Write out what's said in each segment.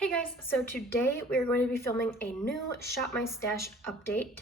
Hey guys, so today we're going to be filming a new Shop My Stash update.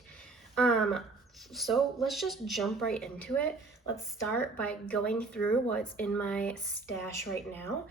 So let's just jump right into it. Let's start by going through what's in my stash right now.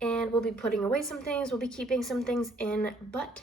And we'll be putting away some things, we'll be keeping some things in, but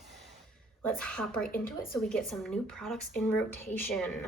let's hop right into it so we get some new products in rotation.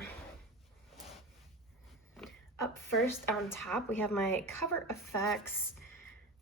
Up first on top, we have my Cover FX,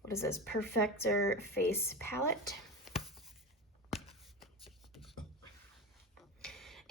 what is this, Perfector Face Palette.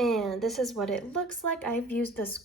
And this is what it looks like. I've used this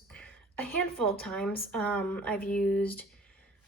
a handful of times. I've used,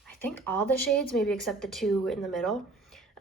I think, all the shades, maybe except the two in the middle.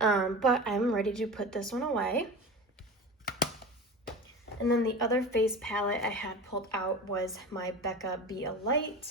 But I'm ready to put this one away. And then the other face palette I had pulled out was my Becca Be a Light.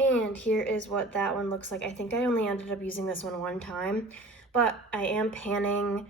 And here is what that one looks like. I think I only ended up using this one time, but I am panning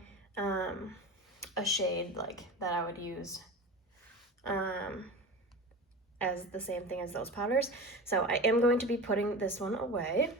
a shade like that I would use as the same thing as those powders. So I am going to be putting this one away.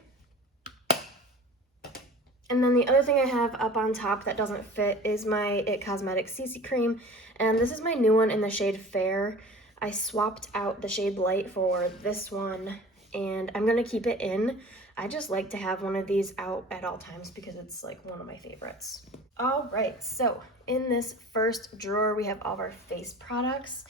And then the other thing I have up on top that doesn't fit is my IT Cosmetics CC Cream. And this is my new one in the shade Fair. I swapped out the shade Light for this one, and I'm gonna keep it in. I just like to have one of these out at all times because it's like one of my favorites. All right, so in this first drawer, we have all of our face products.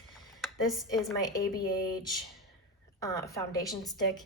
This is my ABH foundation stick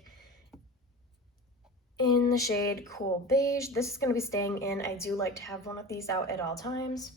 in the shade Cool Beige. This is gonna be staying in. I do like to have one of these out at all times.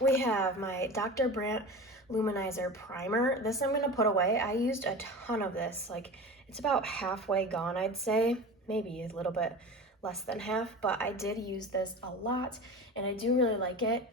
We have my Dr. Brandt Luminizer Primer. This I'm gonna put away. I used a ton of this. Like, it's about halfway gone, I'd say. Maybe a little bit less than half, but I did use this a lot, and I do really like it.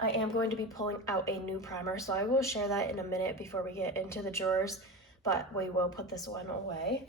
I am going to be pulling out a new primer, so I will share that in a minute before we get into the drawers, but we will put this one away.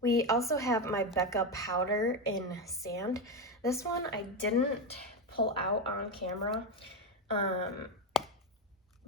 We also have my Becca powder in Sand. This one I didn't pull out on camera,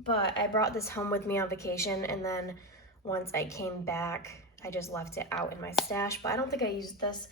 but I brought this home with me on vacation, and then once I came back, I just left it out in my stash. But I don't think I used this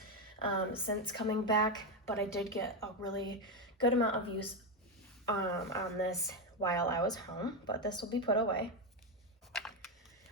since coming back, but I did get a really good amount of use on this while I was home, but this will be put away.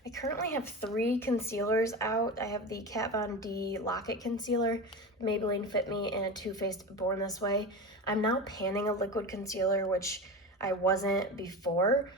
I currently have 3 concealers out. I have the Kat Von D Lock-It Concealer, Maybelline Fit Me, and a Too Faced Born This Way. I'm now panning a liquid concealer, which I wasn't before.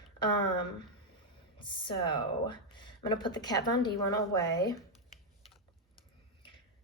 So I'm gonna put the Kat Von D one away.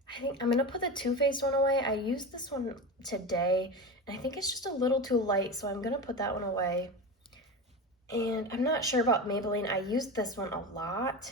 I think I'm gonna put the Too Faced one away. I used this one today, and I think it's just a little too light, so I'm gonna put that one away. And I'm not sure about Maybelline. I used this one a lot.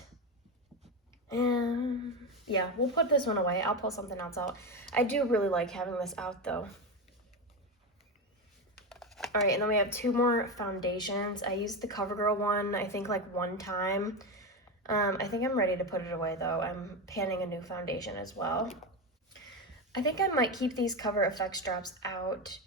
And yeah, we'll put this one away. I'll pull something else out. I do really like having this out though. All right, and then we have 2 more foundations. I used the CoverGirl one, I think like one time. I think I'm ready to put it away though. I'm panning a new foundation as well. I think I might keep these Cover FX drops out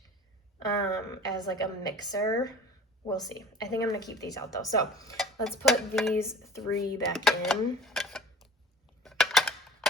as like a mixer. We'll see. I think I'm gonna keep these out though. So let's put these 3 back in.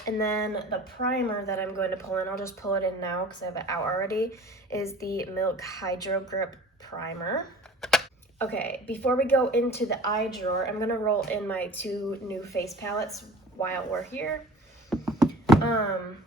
And then the primer that I'm going to pull in, I'll just pull it in now because I have it out already, is the Milk Hydro Grip Primer. Okay, before we go into the eye drawer, I'm gonna roll in my 2 new face palettes while we're here. I'm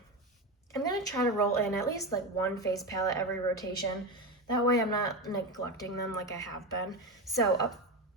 gonna try to roll in at least like 1 face palette every rotation. That way I'm not neglecting them like I have been. So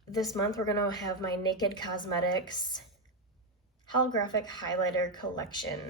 this month we're gonna have my Naked Cosmetics Holographic Highlighter Collection.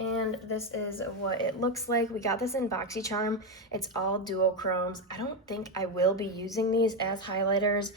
And this is what it looks like. We got this in BoxyCharm. It's all duochromes. I don't think I will be using these as highlighters.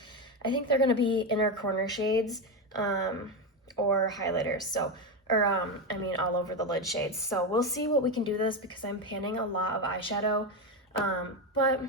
I think they're gonna be inner corner shades or highlighters. So, I mean all over the lid shades. So we'll see what we can do this because I'm panning a lot of eyeshadow. But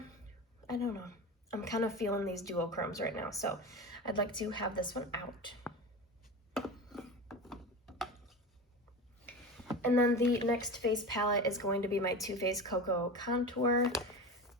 I don't know. I'm kind of feeling these duochromes right now. So I'd like to have this one out. And then the next face palette is going to be my Too Faced Cocoa Contour.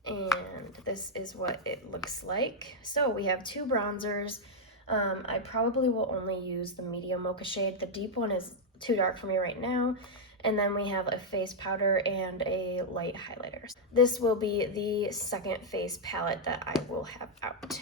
And this is what it looks like. So we have 2 bronzers, I probably will only use the medium mocha shade. The deep one is too dark for me right now. And then we have a face powder and a light highlighter. This will be the second face palette that I will have out.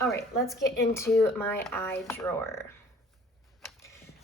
All right, let's get into my eye drawer.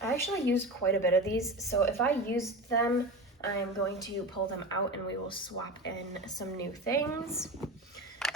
I actually used quite a bit of these, so if I used them, I'm going to pull them out and we will swap in some new things.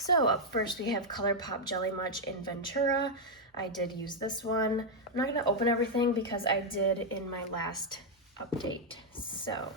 So up first we have ColourPop Jelly Much in Ventura. I did use this one. I'm not gonna open everything because I did in my last update. So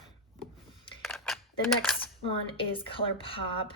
the next one is ColourPop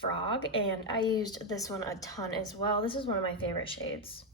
Frog, and I used this one a ton as well. This is one of my favorite shades.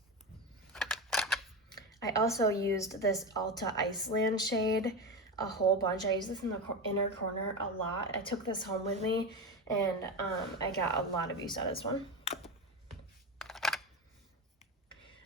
I also used this Alta Iceland shade a whole bunch. I used this in the inner corner a lot. I took this home with me and I got a lot of use out of this one.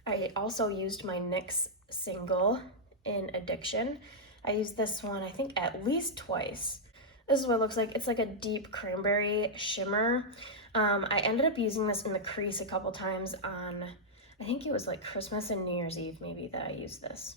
I also used my NYX single in Addiction. I used this one I think at least twice. This is what it looks like. It's like a deep cranberry shimmer. I ended up using this in the crease a couple times on, I think it was like Christmas and New Year's Eve maybe that I used this.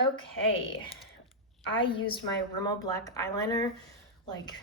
Okay, I used my Rimmel Black eyeliner like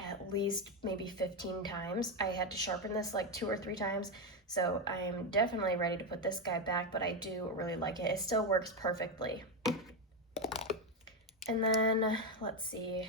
at least maybe 15 times. I had to sharpen this like 2 or 3 times, so I'm definitely ready to put this guy back, but I do really like it. It still works perfectly. And then let's see,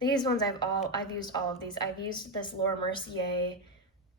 these ones I've used all of these. I've used this Laura Mercier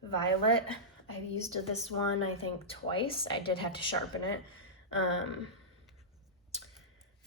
Violet. I've used this one I think twice. I did have to sharpen it.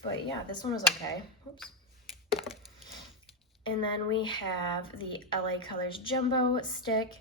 But yeah, this one was okay. Oops. And then we have the LA Colors Jumbo Stick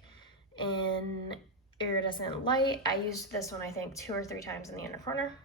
in Iridescent Light. I used this one I think 2 or 3 times in the inner corner.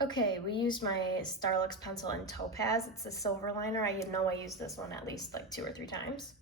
Okay, we used my Starlux pencil in Topaz. It's a silver liner. I know I used this one at least like 2 or 3 times.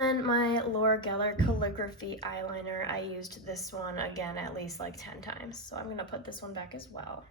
And my Laura Geller Calligraphy eyeliner, I used this one again at least like 10 times. So I'm gonna put this one back as well.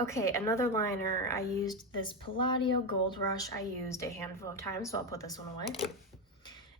Okay, another liner, I used this Palladio Gold Rush. I used a handful of times, so I'll put this one away.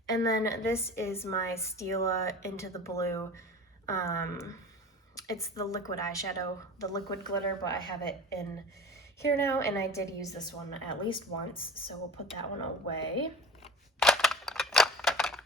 And then this is my Stila Into the Blue. It's the liquid eyeshadow, the liquid glitter, but I have it in here now, and I did use this one at least once, so we'll put that one away.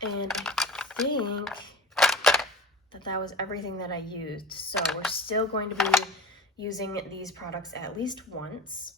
And I think that was everything that I used. So we're still going to be using these products at least once.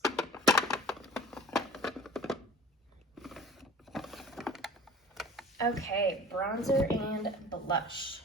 Okay, bronzer and blush.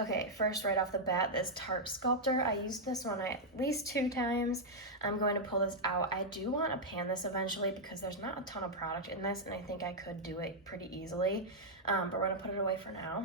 Okay, first right off the bat, this Tarte Sculptor. I used this one at least 2 times. I'm going to pull this out. I do want to pan this eventually because there's not a ton of product in this, and I think I could do it pretty easily, but we're going to put it away for now.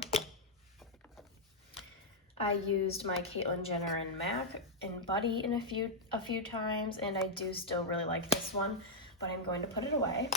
I used my Caitlyn Jenner and MAC in Buddy in a few times, and I do still really like this one, but I'm going to put it away.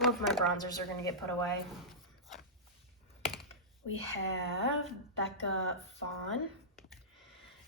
All of my bronzers are going to get put away. We have Becca Fawn,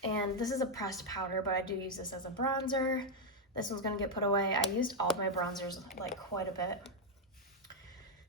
and this is a pressed powder, but I do use this as a bronzer. This one's gonna get put away. I used all of my bronzers like quite a bit.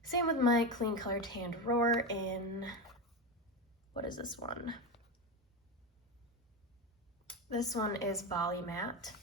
Same with my Clean Color Tanned Roar in, what is this one? This one is Bali Matte.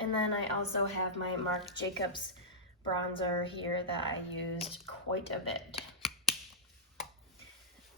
And then I also have my Marc Jacobs bronzer here that I used quite a bit.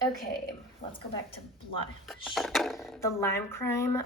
Okay, let's go back to blush. The Lime Crime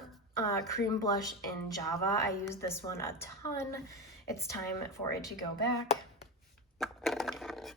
Cream Blush in Java. I used this one a ton. It's time for it to go back.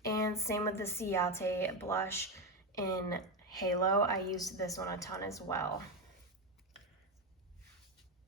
And same with the Ciate blush in Halo. I used this one a ton as well.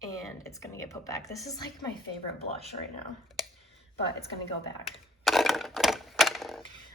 And it's gonna get put back. This is like my favorite blush right now, but it's gonna go back.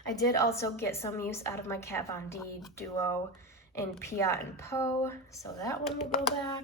I did also get some use out of my Kat Von D duo in Piat and Poe, so that one will go back.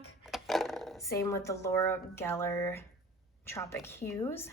Same with the Laura Geller Tropic Hues.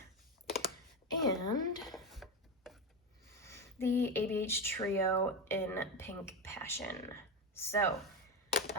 And the ABH Trio in Pink Passion. So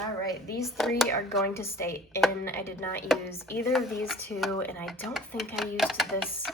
All right, these three are going to stay in. I did not use either of these two, and I don't think I used this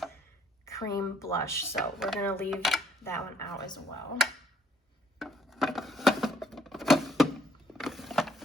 cream blush, so we're gonna leave that one out as well.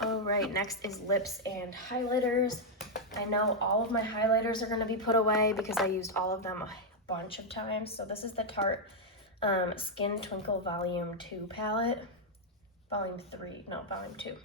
All right, next is lips and highlighters. I know all of my highlighters are gonna be put away because I used all of them a bunch of times. So this is the Tarte Skin Twinkle Volume 2 palette. Volume 2.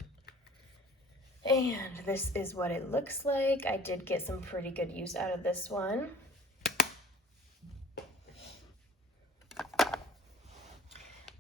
And this is what it looks like. I did get some pretty good use out of this one.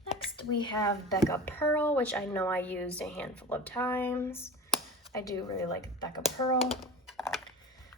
Next we have Becca Pearl, which I know I used a handful of times. I do really like Becca Pearl.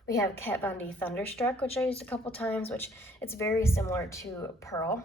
We have Kat Von D Thunderstruck, which I used a couple times, which it's very similar to Pearl.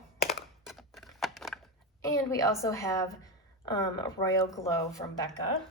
And we also have Royal Glow from Becca.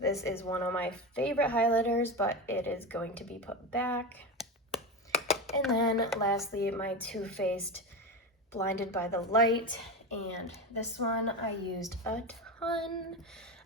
This is one of my favorite highlighters, but it is going to be put back. And then lastly, my Too Faced Blinded by the Light. And this one I used a ton.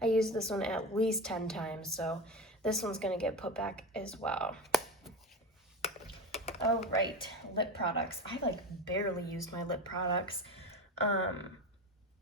I used this one at least 10 times, so this one's gonna get put back as well. All right, lip products. I like barely used my lip products.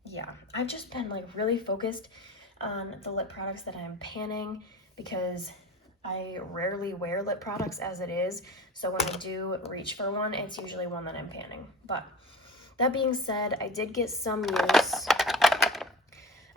Yeah, I've just been like really focused on the lip products that I'm panning because I rarely wear lip products as it is. So when I do reach for one, it's usually one that I'm panning. But that being said, I did get some use.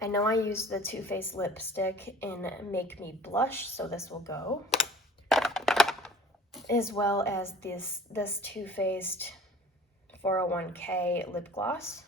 I know I used the Too Faced lipstick in Make Me Blush, so this will go. As well as this Too Faced 401k lip gloss.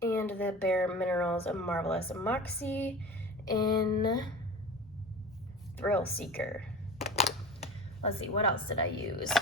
And the Bare Minerals Marvelous Moxie in Thrill Seeker. Let's see, what else did I use?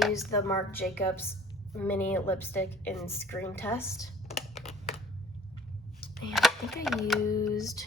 I used the Marc Jacobs mini lipstick in Screen Test. And I think I used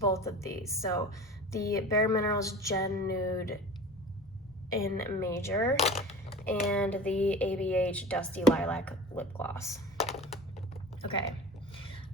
both of these. So the Bare Minerals Gen Nude in Major and the ABH Dusty Lilac Lip Gloss. Okay,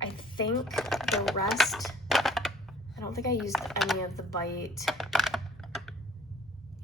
I think the rest, I don't think I used any of the Bite.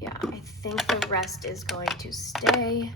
Yeah, I think the rest is going to stay.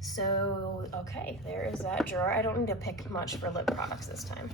So, okay, there is that drawer. I don't need to pick much for lip products this time.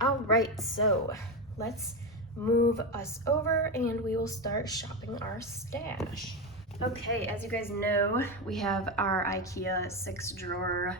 All right, so let's move us over and we will start shopping our stash. Okay, as you guys know, we have our IKEA 6-drawer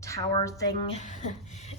tower thing.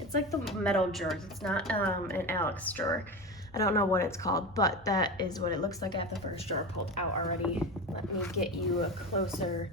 It's like the metal drawers. It's not an Alex drawer. I don't know what it's called, but that is what it looks like. I have the first drawer pulled out already. Let me get you a closer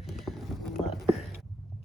look.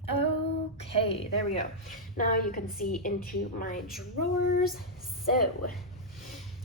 Okay, there we go. Now you can see into my drawers. So,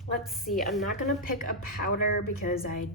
let's see. I'm not gonna pick a powder because I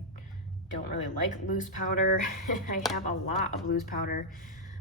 don't really like loose powder. I have a lot of loose powder,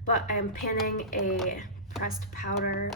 but I'm panning a pressed powder.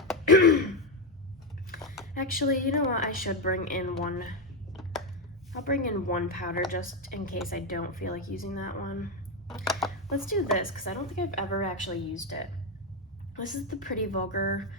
Actually, you know what? I should bring in one. I'll bring in one powder just in case I don't feel like using that one. Let's do this because I don't think I've ever actually used it. This is the Pretty Vulgar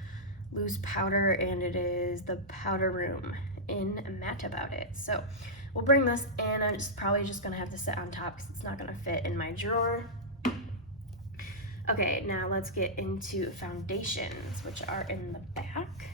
loose powder and it is the Powder Room in Matte About It. So we'll bring this in. I'm probably just gonna have to sit on top because it's not gonna fit in my drawer. Okay, now let's get into foundations, which are in the back.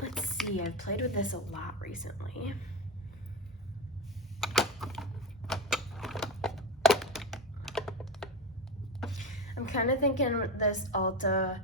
Let's see, I've played with this a lot recently. I'm kind of thinking this the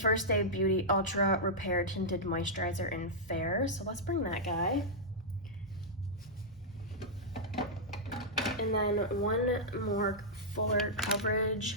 First Day Beauty Ultra Repair Tinted Moisturizer in Fair. So let's bring that guy. And then one more fuller coverage.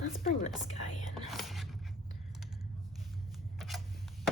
Let's bring this guy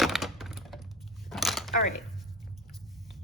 in. All right,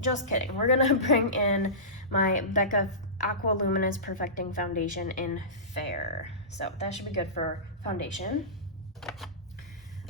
just kidding. We're gonna bring in my Becca Aqua Luminous Perfecting Foundation in Fair. So that should be good for foundation.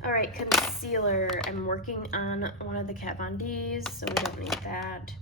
All right, concealer. I'm working on one of the Kat Von D's, so we don't need that.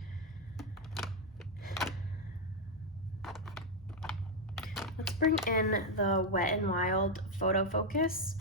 Let's bring in the Wet n Wild Photo Focus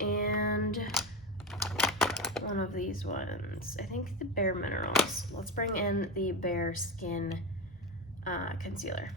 and one of these ones. I think the Bare Minerals. Let's bring in the Bare Skin concealer.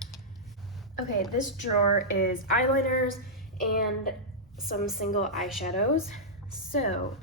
Okay, this drawer is eyeliners and some single eyeshadows. So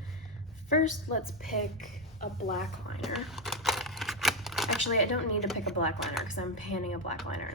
first let's pick a black liner. Actually, I don't need to pick a black liner because I'm panning a black liner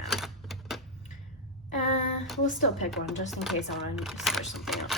now. We'll still pick one just in case I want to switch something up.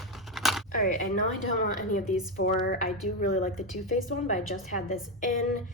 All right, I know I don't want any of these four. I do really like the Too Faced one, but I just had this in,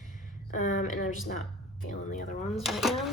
and I'm just not feeling the other ones right now.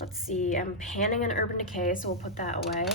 Let's see, I'm panning an Urban Decay, so we'll put that away.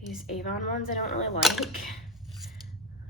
These Avon ones I don't really like.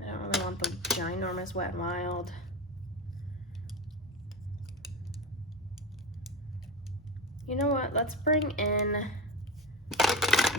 I don't really want the ginormous Wet n Wild. You know what, let's bring in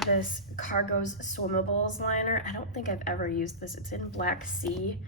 this Cargo's Swimmables liner. I don't think I've ever used this. It's in Black Sea,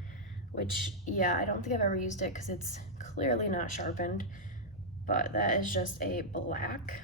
which, yeah, I don't think I've ever used it because it's clearly not sharpened, but that is just a black.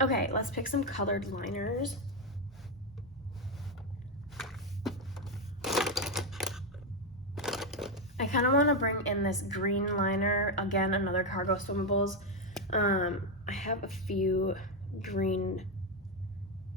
Okay, let's pick some colored liners. I kind of want to bring in this green liner. Again, another Cargo Swimmables. I have a few green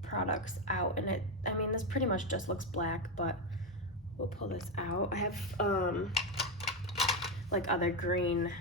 products out, and I mean, this pretty much just looks black, but we'll pull this out. I have like other green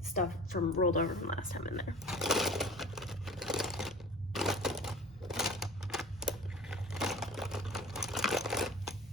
stuff from rolled over from last time in there.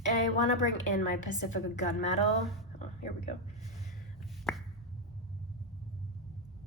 I want to bring in my Pacifica Gunmetal. Oh, here we go.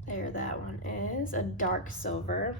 There, that one is a dark silver.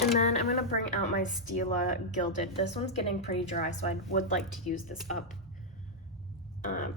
And then I'm gonna bring out my Stila Gilded. This one's getting pretty dry, so I would like to use this up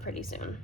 pretty soon.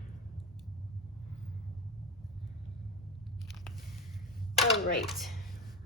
All right,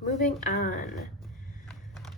moving on.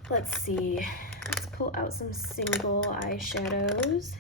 Let's see, let's pull out some single eyeshadows.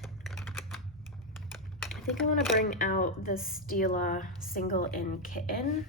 I think I wanna bring out the Stila Single in Kitten.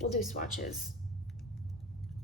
We'll do swatches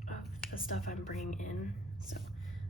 of the stuff I'm bringing in. So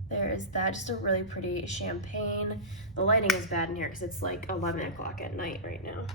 there is that, just a really pretty champagne. The lighting is bad in here because it's like 11 o'clock at night right now.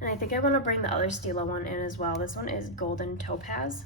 And I think I want to bring the other Stila one in as well. This one is Golden Topaz.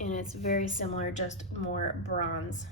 And it's very similar, just more bronze.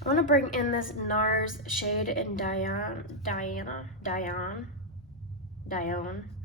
I want to bring in this NARS shade in Diane, I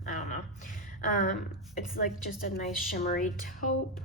don't know. It's like just a nice shimmery taupe,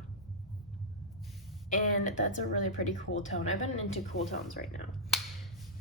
and that's a really pretty cool tone. I've been into cool tones right now.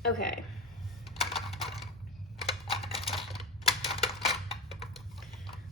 Okay.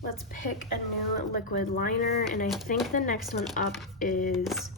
Let's pick a new liquid liner, and I think the next one up is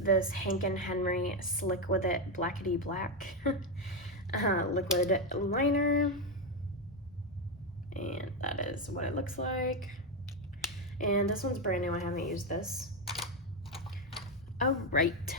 this Hank & Henry Slick With It Blackety Black liquid liner. And that is what it looks like. And this one's brand new, I haven't used this. All right.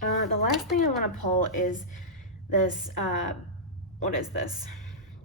The last thing I want to pull is this, what is this?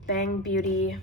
Bang Beauty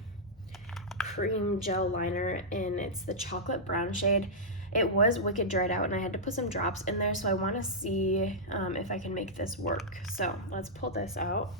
Cream Gel Liner, and it's the chocolate brown shade. It was wicked dried out and I had to put some drops in there, so I want to see if I can make this work. So let's pull this out.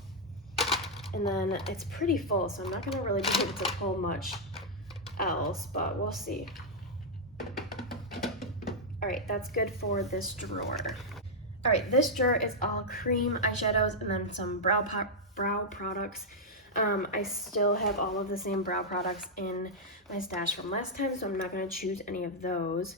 And then it's pretty full, so I'm not going to really be able to pull much else, but we'll see. All right, that's good for this drawer. All right, this drawer is all cream eyeshadows and then some brow products. I still have all of the same brow products in my stash from last time, so I'm not gonna choose any of those.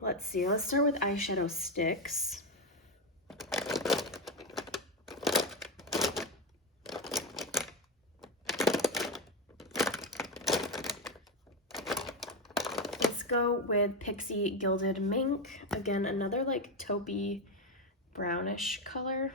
Let's see, let's start with eyeshadow sticks. Let's go with Pixie Gilded Mink. Again, another like taupey brownish color.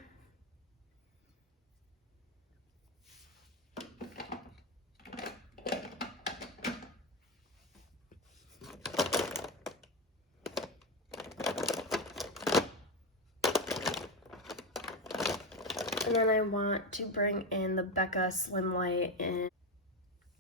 And then I want to bring in the Becca Slim Light in,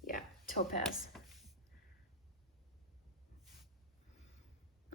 yeah, topaz.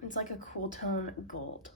It's like a cool tone gold.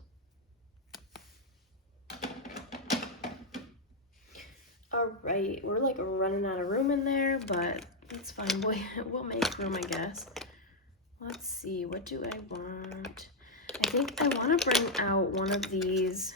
All right, we're like running out of room in there, but it's fine. We'll make room, I guess. Let's see, what do I want? I think I want to bring out one of these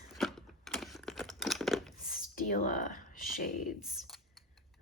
Stila shades.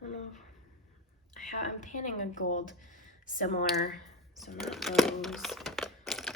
I don't know. I'm panning a gold similar, so not those.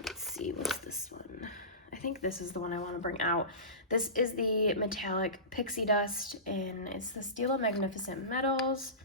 Let's see, what's this one? I think this is the one I want to bring out. This is the metallic pixie dust, and it's the Stila Magnificent Metals,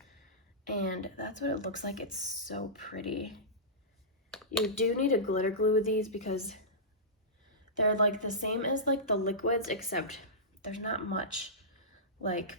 and that's what it looks like. It's so pretty. You do need a glitter glue with these because they're like the same as like the liquids, except there's not much like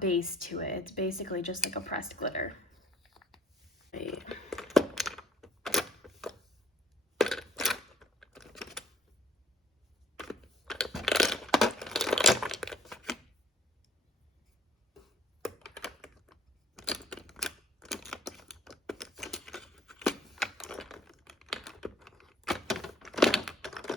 base to it. It's basically just like a pressed glitter. Right.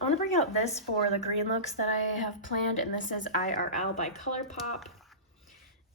I want to bring out this for the green looks that I have planned, and this is IRL by ColourPop.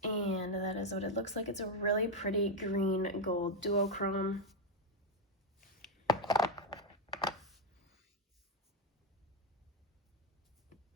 And that is what it looks like. It's a really pretty green gold duochrome.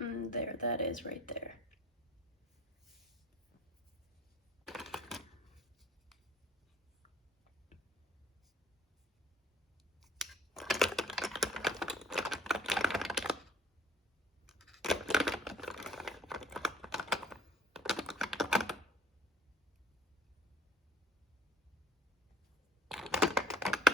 There, that is right there.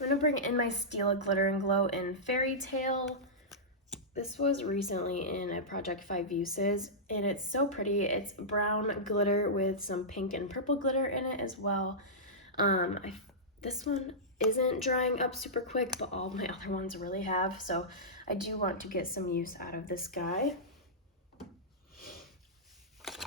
I'm gonna bring in my Stila Glitter and Glow in Fairy Tale. This was recently in a Project 5 Uses, and it's so pretty. It's brown glitter with some pink and purple glitter in it as well. This one isn't drying up super quick, but all my other ones really have, so I do want to get some use out of this guy.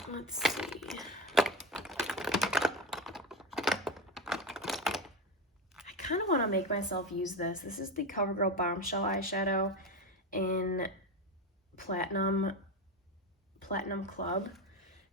Let's see. I kind of want to make myself use this. This is the CoverGirl Bombshell eyeshadow in Platinum Club,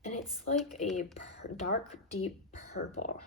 and it's like a dark, deep purple.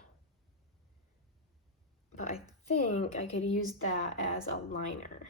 But I think I could use that as a liner.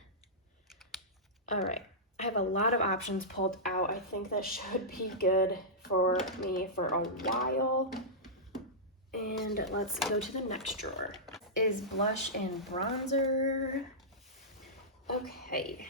All right, I have a lot of options pulled out. I think that should be good for me for a while. And let's go to the next drawer. Is blush and bronzer. Okay.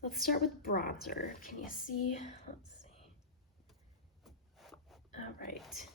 Let's start with bronzer. Can you see? Let's see. All right.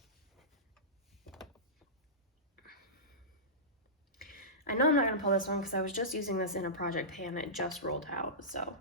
I know I'm not gonna pull this one because I was just using this in a project pan. It just rolled out, so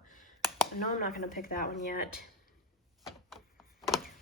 I know I'm not gonna pick that one yet.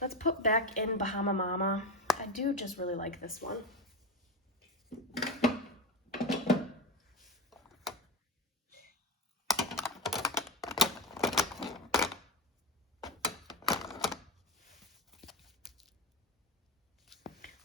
Let's put back in Bahama Mama. I do just really like this one.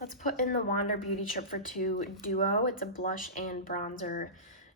Let's put in the Wander Beauty Trip for Two Duo. It's a blush and bronzer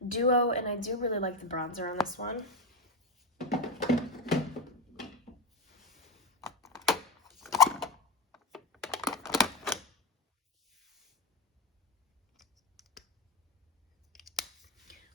duo, and I do really like the bronzer on this one.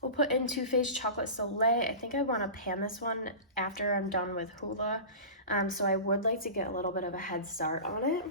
We'll put in Too Faced Chocolate Soleil. I think I want to pan this one after I'm done with Hoola, so I would like to get a little bit of a head start on it.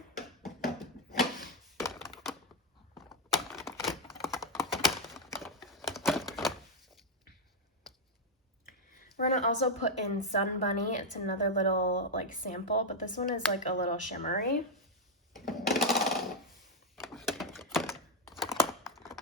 We're gonna also put in Sun Bunny. It's another little like sample, but this one is like a little shimmery.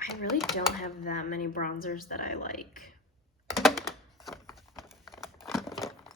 I really don't have that many bronzers that I like.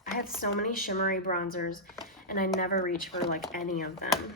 I have so many shimmery bronzers and I never reach for like any of them.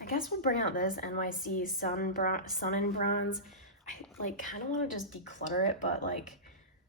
I guess we'll bring out this NYC Sun and Bronze. I like kind of want to just declutter it, but like,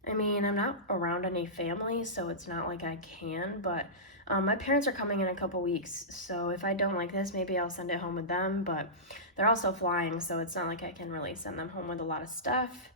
I mean, I'm not around any family, so it's not like I can, but my parents are coming in a couple weeks, so if I don't like this, maybe I'll send it home with them, but they're also flying, so it's not like I can really send them home with a lot of stuff.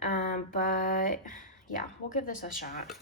But yeah, we'll give this a shot.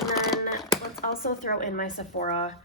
And then let's also throw in my Sephora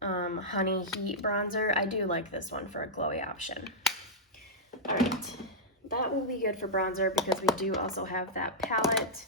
Honey Heat Bronzer. I do like this one for a glowy option. All right, that will be good for bronzer because we do also have that palette,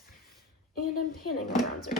and I'm panning the bronzer.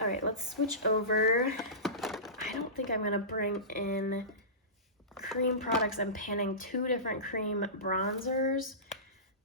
All right, let's switch over. I don't think I'm gonna bring in cream products. I'm panning two different cream bronzers,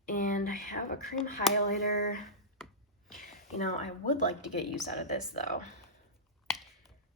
and I have a cream highlighter. You know, I would like to get use out of this though.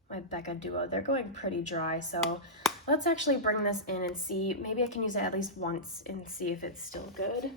My Becca Duo, they're going pretty dry, so let's actually bring this in and see. Maybe I can use it at least once and see if it's still good.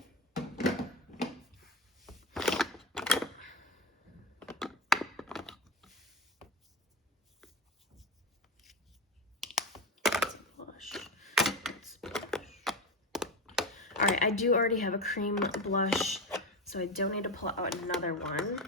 All right, I do already have a cream blush, so I don't need to pull out another one.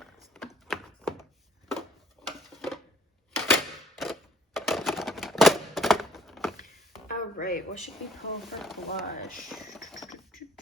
All right, what should we pull for blush?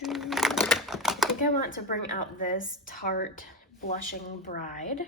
I think I want to bring out this Tarte Blushing Bride.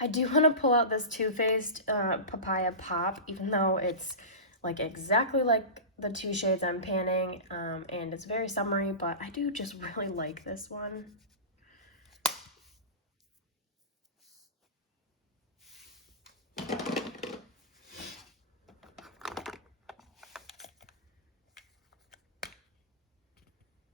I do want to pull out this Too Faced Papaya Pop, even though it's like exactly like the two shades I'm panning, and it's very summery, but I do just really like this one.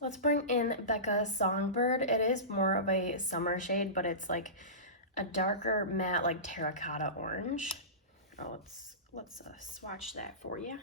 Let's bring in Becca Songbird. It is more of a summer shade, but it's like a darker matte, like terracotta orange. Oh, let's swatch that for you.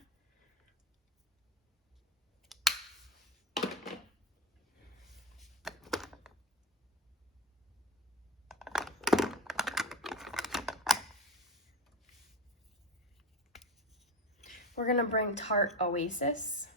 We're gonna bring Tarte Oasis,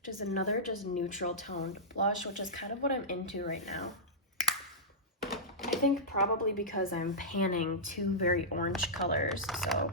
which is another just neutral toned blush, which is kind of what I'm into right now. I think probably because I'm panning two very orange colors, so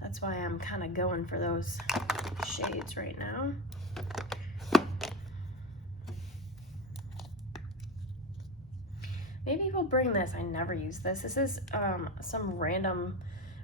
that's why I'm kind of going for those shades right now. Maybe we'll bring this. I never use this. This is some random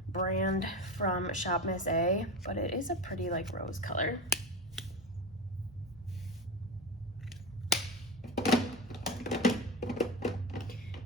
brand from Shop Miss A, but it is a pretty like rose color.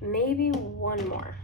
Maybe one more.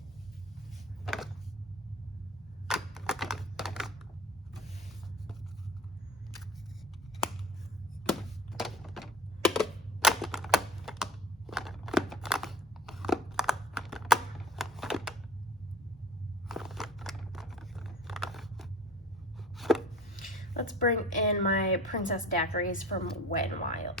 let's bring in my Princess Daiquiris from Wet n Wild.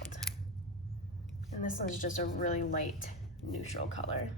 And this one's just a really light neutral color.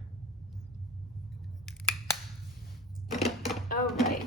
All right.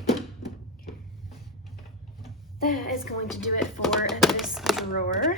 That is going to do it for this drawer.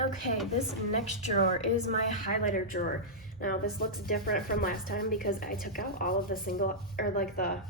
Okay, this next drawer is my highlighter drawer. Now this looks different from last time because I took out all of the single, or like the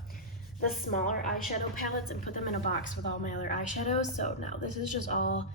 smaller eyeshadow palettes and put them in a box with all my other eyeshadows. So now this is just all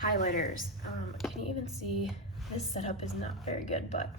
highlighters. Can you even see? This setup is not very good, but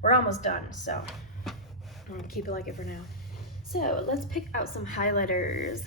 we're almost done, so I'm gonna keep it like it for now. So let's pick out some highlighters.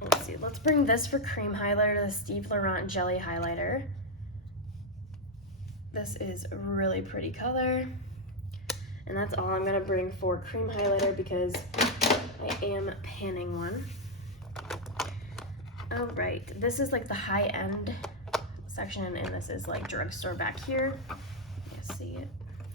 Let's see, let's bring this for cream highlighter, the Steve Laurent Jelly Highlighter. This is a really pretty color. And that's all I'm gonna bring for cream highlighter because I am panning one. All right, this is like the high-end section, and this is like drugstore back here. You see it?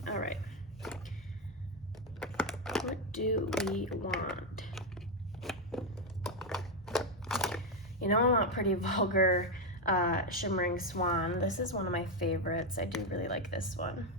All right. What do we want? You know, I want Pretty Vulgar Shimmering Swan. This is one of my favorites. I do really like this one.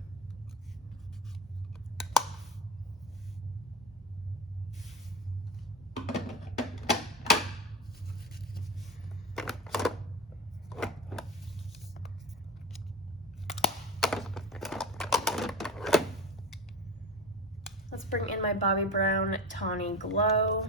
Let's bring in my Bobbi Brown Tawny Glow,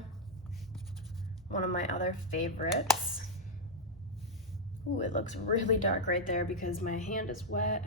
one of my other favorites. Ooh, it looks really dark right there because my hand is wet.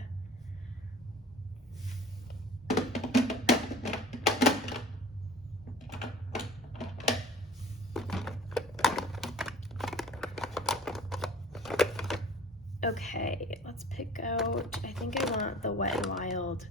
Okay, let's pick out, I think I want the Wet n Wild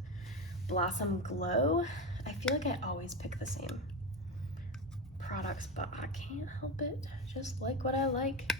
Blossom Glow. I feel like I always pick the same products, but I can't help it. Just like what I like.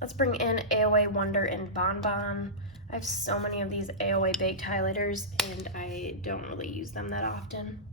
Let's bring in AOA Wonder and Bon Bon. I have so many of these AOA baked highlighters and I don't really use them that often.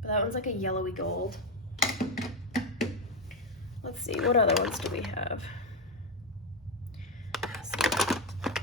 But that one's like a yellowy gold. Let's see, what other ones do we have?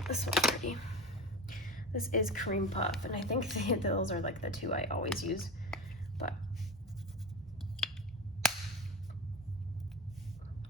This one's pretty. This is Cream Puff, and I think those are like the two I always use. But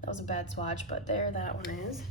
that was a bad swatch, but there that one is.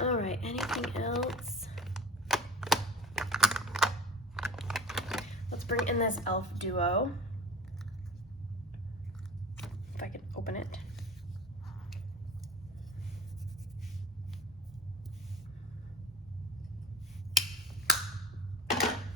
All right, anything else? Let's bring in this e.l.f. Duo. If I can open it.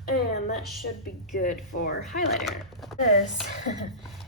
And that should be good for highlighter. This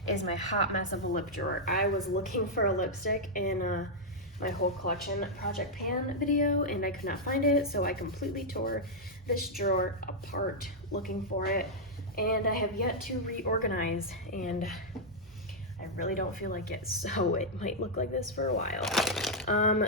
is my hot mess of a lip drawer. I was looking for a lipstick in my whole collection Project Pan video and I could not find it, so I completely tore this drawer apart looking for it, and I have yet to reorganize, and I really don't feel like it, so it might look like this for a while.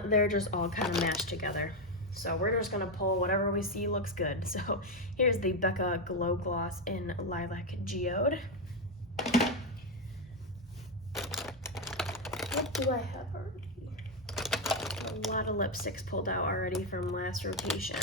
They're just all kind of mashed together. So we're just gonna pull whatever we see looks good. So here's the Becca Glow Gloss in Lilac Geode. What do I have already? A lot of lipsticks pulled out already from last rotation.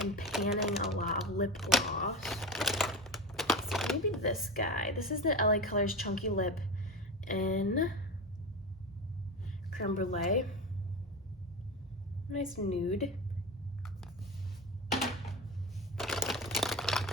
I'm panning a lot of lip gloss. So maybe this guy. This is the LA Colors Chunky Lip in Creme Brulee. Nice nude.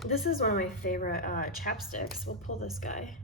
This is one of my favorite chapsticks. We'll pull this guy.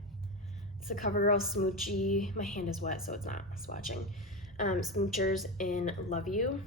It's a CoverGirl Smoochie. My hand is wet, so it's not swatching. Smoochers in Love You.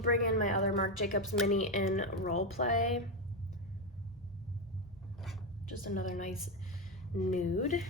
bring in my other Marc Jacobs mini in Role Play. Just another nice nude.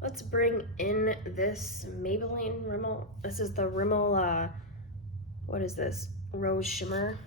Let's bring in this Maybelline Rimmel. This is the Rimmel, what is this? Rose Shimmer.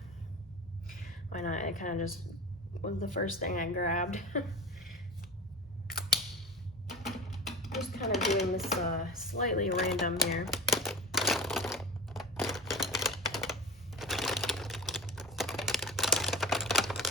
Why not? It kind of just was the first thing I grabbed. Just kind of doing this slightly random here. Oh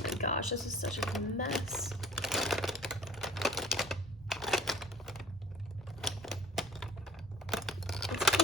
my gosh, this is such a mess.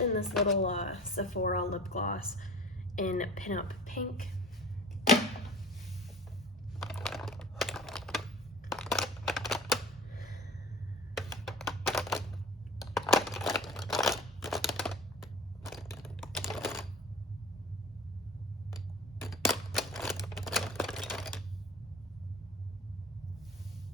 In this little Sephora lip gloss in Pinup Pink.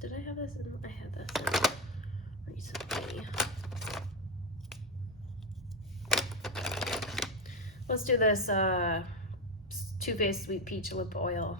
Did I have this in? I had this in recently. Let's do this Too Faced Sweet Peach Lip Oil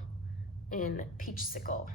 in Peach Sickle.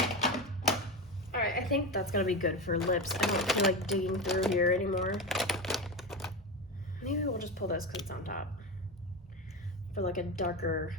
Alright, I think that's gonna be good for lips. I don't feel like digging through here anymore. Maybe we'll just pull this because it's on top for like a darker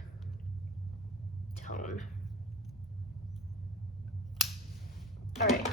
tone. All right,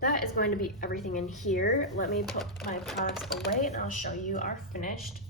that is going to be everything in here. Let me put my products away and I'll show you our finished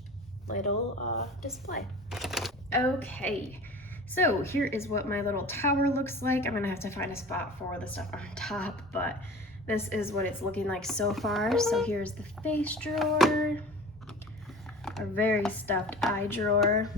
little display. Okay, so here is what my little tower looks like. I'm gonna have to find a spot for the stuff on top, but this is what it's looking like so far. So here's the face drawer, a very stuffed eye drawer,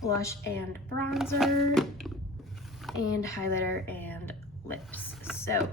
blush and bronzer, and highlighter and lips. So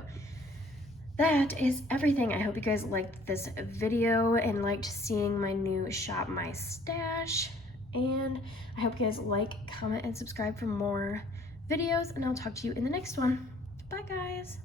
that is everything. I hope you guys liked this video and liked seeing my new Shop My Stash. And I hope you guys like, comment, and subscribe for more videos, and I'll talk to you in the next one. Bye, guys.